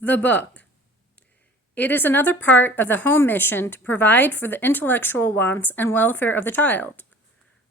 The book. It is another part of the home mission to provide for the intellectual wants and welfare of the child.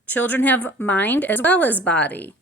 Children have mind as well as body.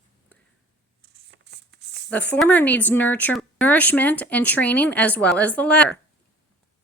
The former needs nourishment and training as well as the latter,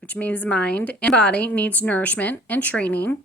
which means mind and body needs nourishment and training.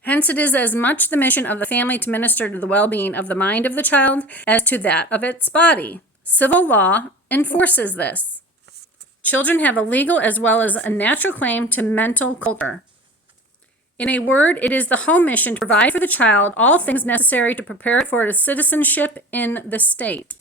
Hence, it is as much the mission of the family to minister to the well-being of the mind of the child as to that of its body. Civil law enforces this. Children have a legal as well as a natural claim to mental culture. In a word, it is the home mission to provide for the child all things necessary to prepare it for its citizenship in the state.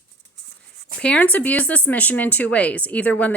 Parents abuse this mission in two ways, either when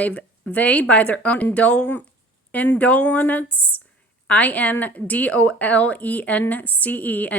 they by their own indolence, indolence, and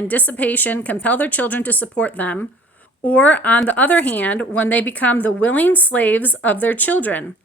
dissipation compel their children to support them, or on the other hand, when they become the willing slaves of their children,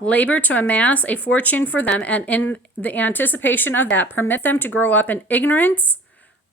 labor to amass a fortune for them, and in the anticipation of that, permit them to grow up in ignorance,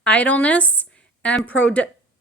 idleness, and prodigality,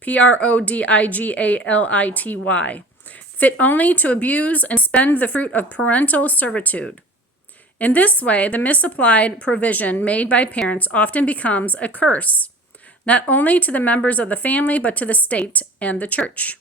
prodigality, fit only to abuse and spend the fruit of parental servitude. In this way, the misapplied provision made by parents often becomes a curse, not only to the members of the family, but to the state and the church.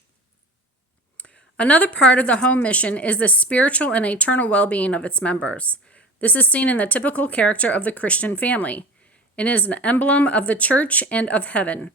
Another part of the home mission is the spiritual and eternal well-being of its members. This is seen in the typical character of the Christian family. It is an emblem of the church and of heaven.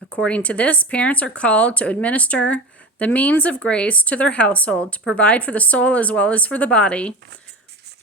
According to this, parents are called to administer the means of grace to their household, to provide for the soul as well as for the body,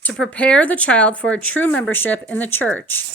to prepare the child for a true membership in the church,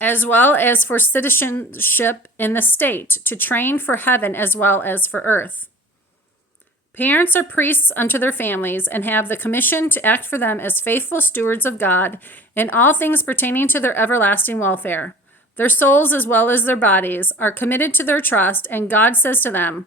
as well as for citizenship in the state, to train for heaven as well as for earth. Parents are priests unto their families and have the commission to act for them as faithful stewards of God in all things pertaining to their everlasting welfare. Their souls as well as their bodies are committed to their trust, and God says to them,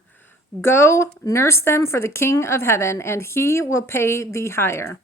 "Go, nurse them for the King of heaven, and he will pay thee higher."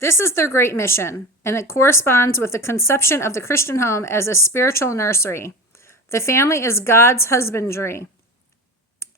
This is their great mission, and it corresponds with the conception of the Christian home as a spiritual nursery. The family is God's husbandry,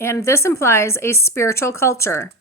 and this implies a spiritual culture.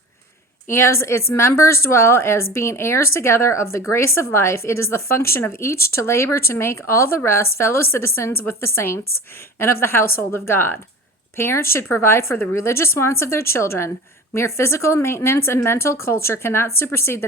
As its members dwell as being heirs together of the grace of life, it is the function of each to labor to make all the rest fellow citizens with the saints and of the household of God. Parents should provide for the religious wants of their children. Mere physical maintenance and mental culture cannot supersede the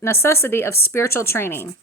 necessity of spiritual training.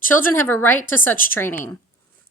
Children have a right to such training.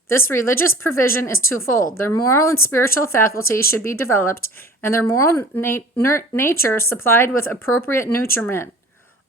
This religious provision is twofold. Their moral and spiritual faculties should be developed, and their moral nature supplied with appropriate nutriment.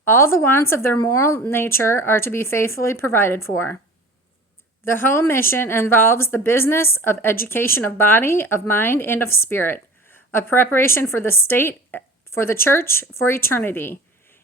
All the wants of their moral nature are to be faithfully provided for. The home mission involves the business of education of body, of mind, and of spirit, a preparation for the state, for the church, for eternity.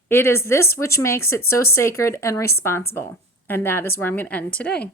It is this which makes it so sacred and responsible. And that is where I'm going to end today.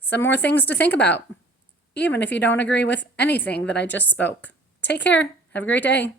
Some more things to think about, even if you don't agree with anything that I just spoke. Take care. Have a great day.